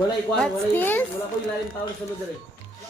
Wala ikuan, What's this? wala ko ilalim taon sa lugar eh.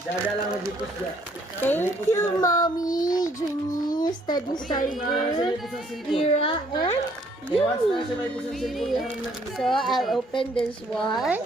Dada lang na dito siya. Thank you, Mommy, Junice, Study Cyber, Ira, and Once na siya may pusang Yumi. cellphone. So, I'll open this one.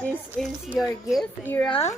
This is your gift, Ira.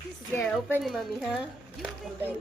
Sige, open ni Mommy, ha? Open.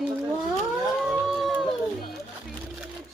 Wow!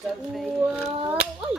Wow! Uy!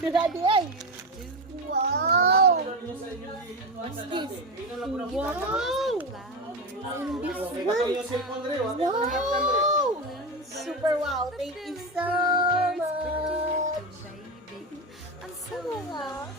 Daddy, ay! Wow! What's this? Wow! And this one. Wow! Super wow. Thank you so much. Ang sarap.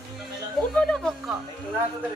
Opo na ba ka?